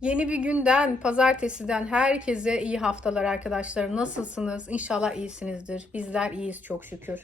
Yeni bir günden, pazartesiden herkese iyi haftalar arkadaşlar. Nasılsınız? İnşallah iyisinizdir. Bizler iyiyiz çok şükür.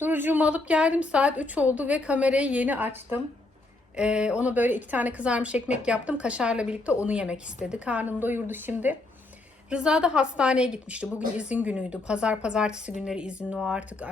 Durucuğumu alıp geldim. Saat 3 oldu ve kamerayı yeni açtım. Ona böyle 2 tane kızarmış ekmek yaptım. Kaşarla birlikte onu yemek istedi. Karnını doyurdu şimdi. Rıza da hastaneye gitmişti. Bugün izin günüydü. Pazartesi günleri izinli o artık.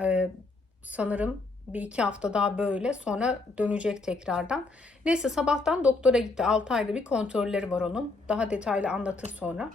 Sanırım bir iki hafta daha böyle. Sonra dönecek tekrardan. Neyse sabahtan doktora gitti. 6 ayda bir kontrolleri var onun. Daha detaylı anlatır sonra.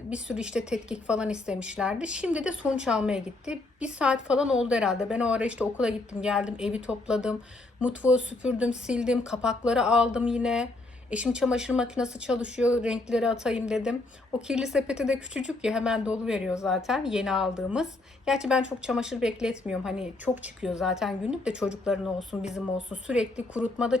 Bir sürü işte tetkik falan istemişlerdi. Şimdi de sonuç almaya gitti. Bir saat falan oldu herhalde. Ben o ara işte okula gittim, geldim, evi topladım. Mutfağı süpürdüm, sildim. Kapakları aldım yine. Eşim çamaşır makinesi çalışıyor. Renkleri atayım dedim. O kirli sepeti de küçücük ya, hemen dolu veriyor zaten yeni aldığımız. Gerçi ben çok çamaşır bekletmiyorum. Hani çok çıkıyor zaten günlük de, çocukların olsun bizim olsun. Sürekli kurutmada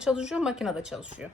çalışıyor, makinede çalışıyor.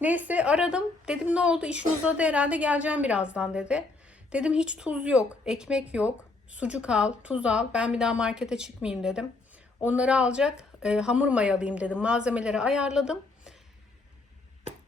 Neyse aradım. Dedim ne oldu? İşin uzadı herhalde, geleceğim birazdan dedi. Dedim hiç tuz yok, ekmek yok. Sucuk al, tuz al. Ben bir daha markete çıkmayayım dedim. Onları alacak. Hamur mayalayayım dedim. Malzemeleri ayarladım.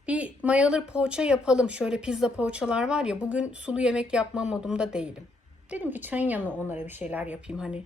Bir mayalı poğaça yapalım. Şöyle pizza poğaçalar var ya. Bugün sulu yemek yapma modumda değilim. Dedim ki çayın yanına onlara bir şeyler yapayım hani.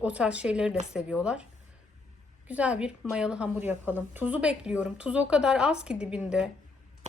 O tarz şeyleri de seviyorlar. Güzel bir mayalı hamur yapalım. Tuzu bekliyorum. Tuz o kadar az ki dibinde.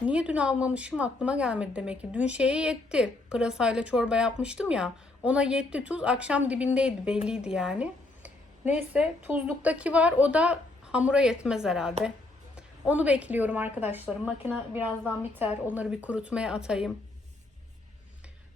Niye dün almamışım, aklıma gelmedi demek ki. Dün şeye yetti. Pırasayla çorba yapmıştım ya. Ona yetti tuz. Akşam dibindeydi, belliydi yani. Neyse tuzluktaki var. O da hamura yetmez herhalde. Onu bekliyorum arkadaşlarım. Makine birazdan biter. Onları bir kurutmaya atayım.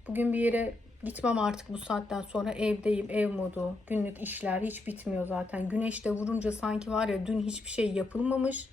Bugün bir yere gitmem artık bu saatten sonra. Evdeyim, ev modu. Günlük işler hiç bitmiyor zaten. Güneş de vurunca sanki var ya, dün hiçbir şey yapılmamış.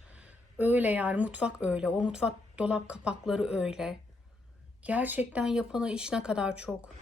Öyle yani, mutfak öyle. O mutfak dolap kapakları öyle. Gerçekten yapana iş ne kadar çok.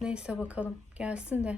Neyse bakalım. Gelsin de.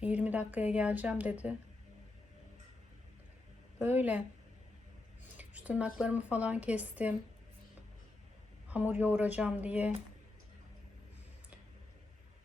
20 dakikaya geleceğim dedi. Böyle. Şu tırnaklarımı falan kestim. Hamur yoğuracağım diye.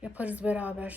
Yaparız beraber.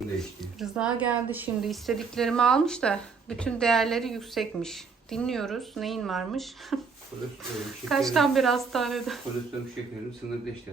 Değişti. Rıza geldi şimdi. İstediklerimi almış da bütün değerleri yüksekmiş. Dinliyoruz. Neyin varmış? Kolesterolüm, Kaçtan bir hastanede. kolesterolüm, şekerim sınırda işte.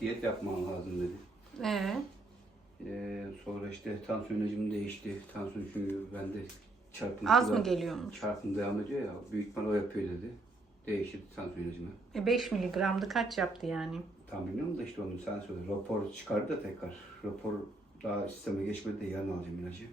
Diyet yapmam lazım dedi. Ee, Sonra işte tansiyon ilacım değişti. Tansiyon çünkü bende az mı geliyormuş? çarpım devam ediyor ya. Büyük ihtimal o yapıyor dedi. Değiştirdi tansiyon ilacımı. 5 miligramdı, kaç yaptı yani? Tam bilmiyorum da işte onu sen söyle. Rapor çıkardı da tekrar. Rapor daha sisteme geçmedi de yarın alacağım ilacı.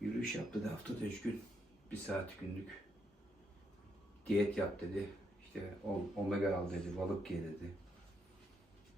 Yürüyüş yaptı da haftada 3 gün. 1 saat günlük. Diyet yap dedi. İşte omega al dedi. Balık ye dedi.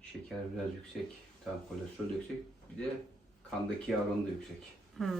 Şeker biraz yüksek. Tam kolesterol de yüksek. Bir de kandaki yağ oranı da yüksek. Yani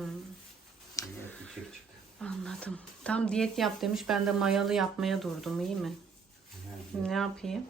yüksek çıktı. Anladım. Tam diyet yap demiş. Ben de mayalı yapmaya durdum. İyi mi? Yani Ne yapayım?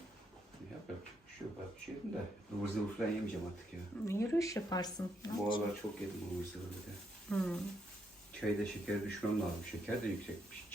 yapacak bir şey yok. Bir şey yedim de ıvır zıvır falan yemeyeceğim artık ya. Yürüyüş yaparsın. Ne Bu yapacaksın? aralar çok yedim ıvır zıvır bir de. Çayda şeker düşmem lazım. Şeker de yüksekmiş.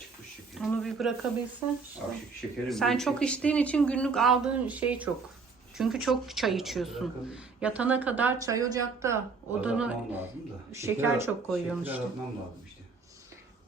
Çıkmış şeker. Onu bir bırakabilsen. Abi şekerim Sen yüksek. çok içtiğin için günlük aldığın şey çok. Çünkü çok çay içiyorsun. Bırakın, Yatana kadar çay ocakta. Odanı azaltmam lazım da. şeker çok koyuyorsun şeker işte. azaltmam lazım işte.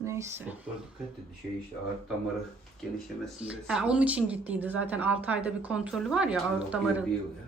Neyse. Doktor dikkat dedi. İşte aort damarı genişlemesinde. Ha, onun için gittiydi zaten. 6 ayda bir kontrolü var ya, aort Yok, damarı. bir yıl ya.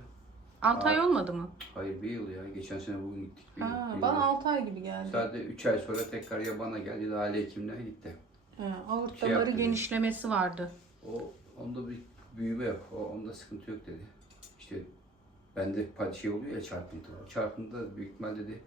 6 ay olmadı mı? Hayır bir yıl ya. Geçen sene bugün gittik. Bir Ha, yıl. bana 6 ay gibi geldi. Sadece 3 ay sonra tekrar ya bana geldi ya aile hekimine gitti. Aort Şey damarı yaptı, genişlemesi vardı. Onda bir büyüme yok. Onda sıkıntı yok dedi. İşte bende şey oluyor ya, çarpıntı. O çarpıntı büyük ihtimal dedi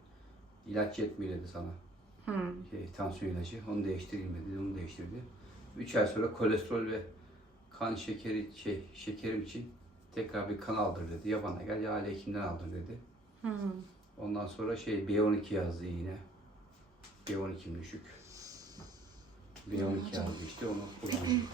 ilaç yetmiyor dedi sana. Tansiyon ilacı. Onu değiştireyim dedi. Onu değiştirdi. 3 ay sonra kolesterol ve kan şekeri şekerim için tekrar bir kan aldır dedi. Ya bana gel ya aile hekimden aldır dedi. Ondan sonra B12 yazdı yine. B12'm düşük. B12 yazdı işte, onu kullandım.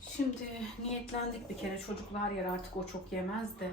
Şimdi niyetlendik bir kere, çocuklar yer artık, o çok yemez de.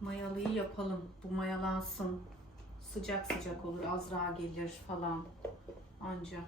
Mayalıyı yapalım. Bu mayalansın. Sıcak sıcak olur. Azra gelir falan. Anca.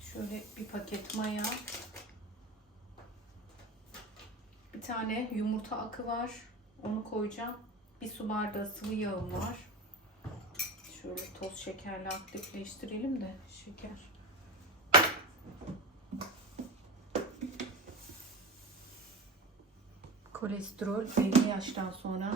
Şöyle bir paket maya. Bir tane yumurta akı var. Onu koyacağım. Bir su bardağı sıvı yağım var. Şöyle toz şekerle aktifleştirelim de şeker. Kolesterol 50 yaştan sonra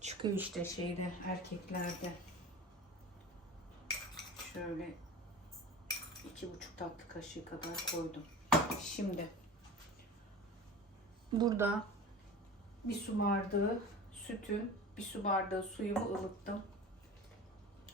çıkıyor işte şeyde, erkeklerde. Şöyle 2,5 tatlı kaşığı kadar koydum. Şimdi burada bir su bardağı sütü, bir su bardağı suyumu ılıttım.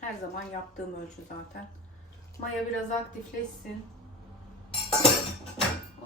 Her zaman yaptığım ölçü zaten. Maya biraz aktifleşsin.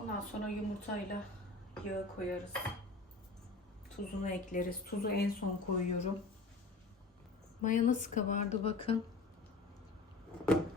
Ondan sonra yumurtayla yağı koyarız. Tuzunu ekleriz. Tuzu en son koyuyorum. Maya nasıl kabardı bakın.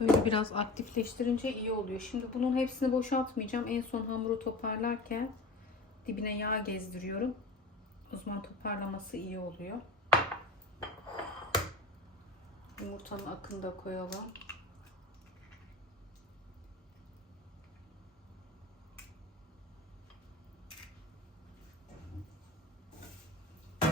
Böyle biraz aktifleştirince iyi oluyor. Şimdi bunun hepsini boşaltmayacağım. En son hamuru toparlarken dibine yağ gezdiriyorum. O zaman toparlaması iyi oluyor. Yumurtanın akını da koyalım.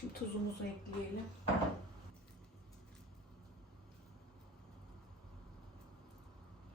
Şimdi tuzumuzu ekleyelim.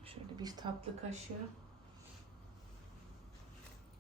Şöyle bir tatlı kaşığı.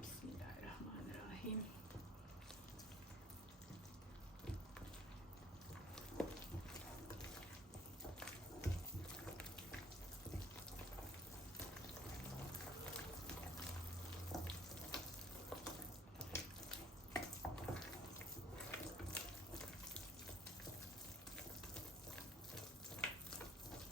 Bismillahirrahmanirrahim.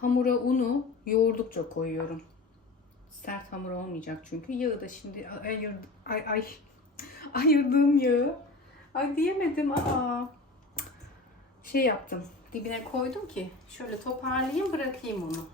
Hamura unu yoğurdukça koyuyorum. Sert hamur olmayacak çünkü. Yağı da şimdi ayırdığım yağı. Ay diyemedim. Şey yaptım. Dibine koydum ki şöyle toparlayayım, bırakayım onu.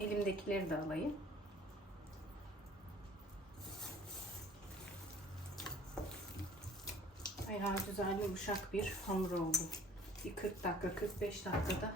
Elimdekileri de alayım. Bayağı güzel yumuşak bir hamur oldu. Bir 40 dakika 45 dakikada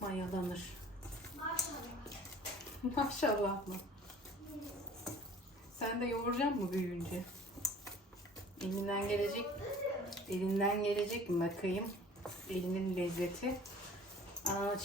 mayalanır. Maşallah. Maşallah mı? Sen de yoğuracak mı büyüyünce? Elinden gelecek mi bakayım? Elinin lezzeti.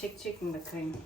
Çekecek mi bakayım?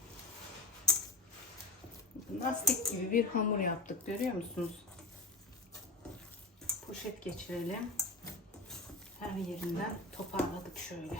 Lastik gibi bir hamur yaptık, görüyor musunuz? Poşet geçirelim. Her yerinden toparladık şöyle.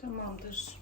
Tamamdır.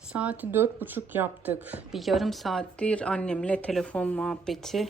Saati 4:30 yaptık. Bir yarım saattir annemle telefon muhabbeti.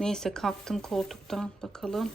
Neyse kalktım koltuktan. Bakalım.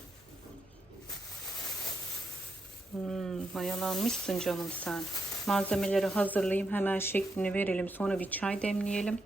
Mayalanmışsın canım sen. Malzemeleri hazırlayayım. Hemen şeklini verelim. Sonra bir çay demleyelim.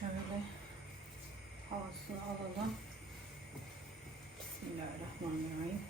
Şöyle havasını alalım. Bismillahirrahmanirrahim.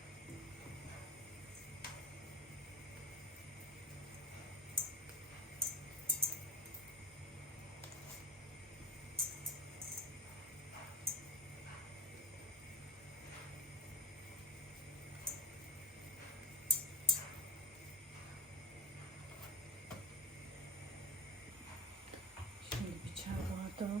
Şimdi bir çay bardağı.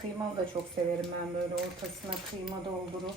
kıymalı da çok severim ben, böyle ortasına kıyma doldurup.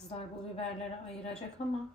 Kızlar bu biberleri ayıracak ama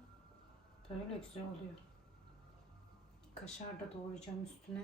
böyle güzel oluyor. Kaşar da doğrayacağım üstüne.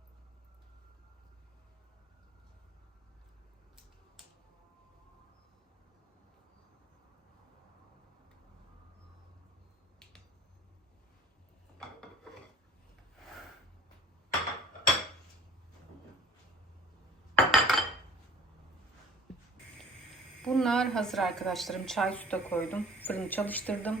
Bunlar hazır arkadaşlarım. Çay su da koydum. Fırını çalıştırdım.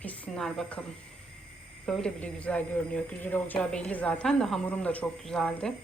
Pişsinler bakalım. Böyle bile güzel görünüyor. Güzel olacağı belli zaten de, hamurum da çok güzeldi.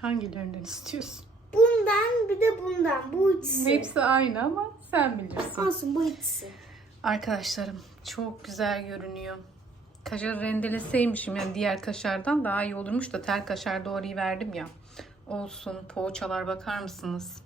Hangilerinden istiyorsun? Bundan bir de bundan. Bu ikisi. Hepsi aynı ama sen bilirsin. Olsun, bu ikisi. Arkadaşlarım çok güzel görünüyor. Kaşarı rendeleseymişim, yani diğer kaşardan daha iyi olurmuş da tel kaşar doğrayı verdim ya. Olsun. Poğaçalar bakar mısınız?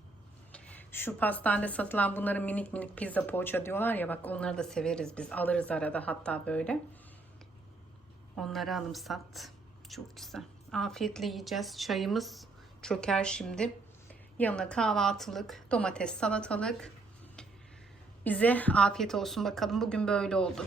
Şu pastanede satılan bunları minik minik pizza poğaça diyorlar ya, bak onları da severiz biz. Alırız arada hatta böyle. Onları anımsat. Çok güzel. Afiyetle yiyeceğiz. Çayımız çöker şimdi. Yanına kahvaltılık, domates, salatalık. Bize afiyet olsun bakalım. Bugün böyle oldu.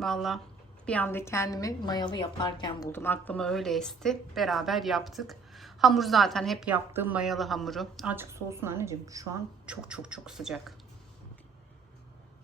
Vallahi bir anda kendimi mayalı yaparken buldum. Aklıma öyle esti. Beraber yaptık. Hamur zaten hep yaptığım mayalı hamuru. Azıcık soğusun anneciğim. Şu an çok çok çok sıcak.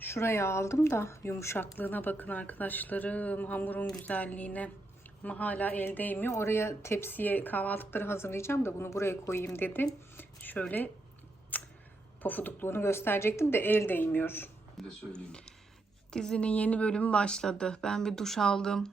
Şuraya aldım da yumuşaklığına bakın arkadaşlarım. Hamurun güzelliğine. Ama hala el değmiyor. Oraya tepsiye kahvaltılıkları hazırlayacağım da bunu buraya koyayım dedim. Şöyle pofudukluğunu gösterecektim de el değmiyor. Dizinin yeni bölümü başladı. Ben bir duş aldım.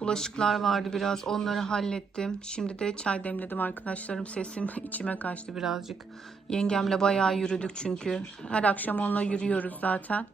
Bulaşıklar vardı biraz. Onları hallettim. Şimdi de çay demledim arkadaşlarım. Sesim içime kaçtı birazcık. Yengemle bayağı yürüdük çünkü. Her akşam onunla yürüyoruz zaten.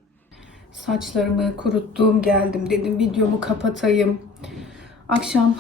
Saçlarımı kuruttum, geldim. Dedim videomu kapatayım. Akşam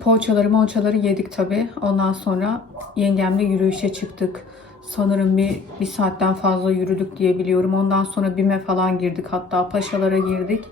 poğaçaları yedik tabii. Ondan sonra yengemle yürüyüşe çıktık. Sanırım bir saatten fazla yürüdük diye biliyorum. Ondan sonra BİM'e falan girdik. Hatta Paşalara girdik.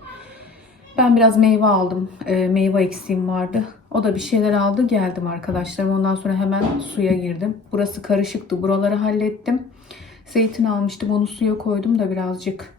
Ben biraz meyve aldım. Meyve eksiğim vardı. O da bir şeyler aldı. Geldim arkadaşlarım. Ondan sonra hemen suya girdim. Burası karışıktı. Buraları hallettim. Zeytin almıştım. Onu suya koydum da birazcık.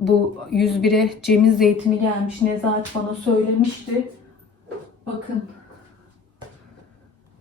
Bu 101'e Cem'in zeytini gelmiş. Nezahat bana söylemişti. Bakın.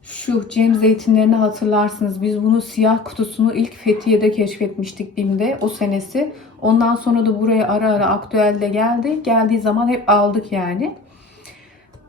Şu Cem zeytinlerini hatırlarsınız. Biz bunu siyah kutusunu ilk Fethiye'de keşfetmiştik BİM'de o senesi. Ondan sonra da buraya ara ara aktüelde geldi. Geldiği zaman hep aldık yani.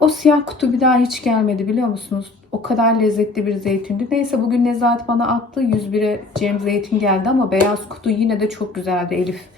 O siyah kutu bir daha hiç gelmedi biliyor musunuz? O kadar lezzetli bir zeytindi. Neyse bugün Nezahat bana attı. 101'e Cem zeytin geldi ama beyaz kutu yine de çok güzeldi Elif.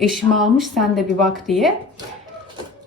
Eşim almış, sen de bir bak diye.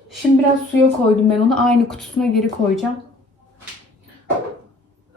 Şimdi biraz suya koydum ben onu. Aynı kutusuna geri koyacağım.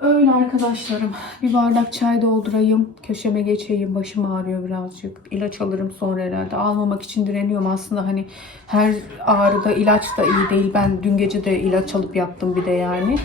Öyle arkadaşlarım. Bir bardak çay doldurayım. Köşeme geçeyim. Başım ağrıyor birazcık. İlaç alırım sonra herhalde. Almamak için direniyorum. Aslında hani her ağrıda ilaç da iyi değil. Ben dün gece de ilaç alıp yattım bir de yani.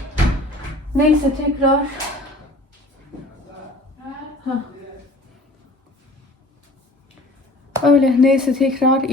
Neyse tekrar. Öyle neyse tekrar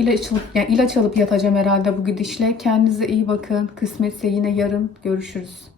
ilaç alıp yatacağım herhalde bu gidişle. Kendinize iyi bakın. Kısmetse yine yarın görüşürüz.